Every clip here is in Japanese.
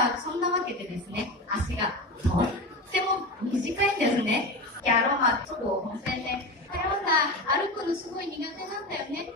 ゃあ、そんなわけでですね、足がとっても短いんですね。アロマ、ちょっと温泉ね。台湾さん、歩くのすごい苦手なんだよね。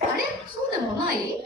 あれそうでもない？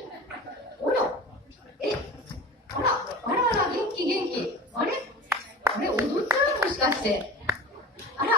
あら、あら、元気。あれ踊っちゃうもしかして。あら、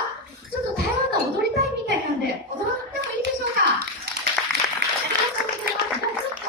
ちょっと台湾で踊りたいみたいなんで、踊ってもいいでしょうか？ありがとうございます。じゃあちょっと、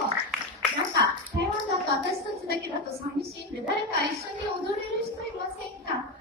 なんか、台湾だと私たちだけだと寂しいんで、誰か一緒に踊れる人いませんか？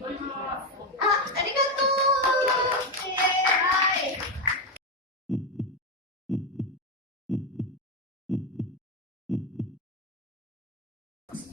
ありがとう。はい。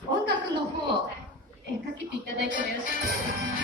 音楽の方、かけていただいてもよろしいですか？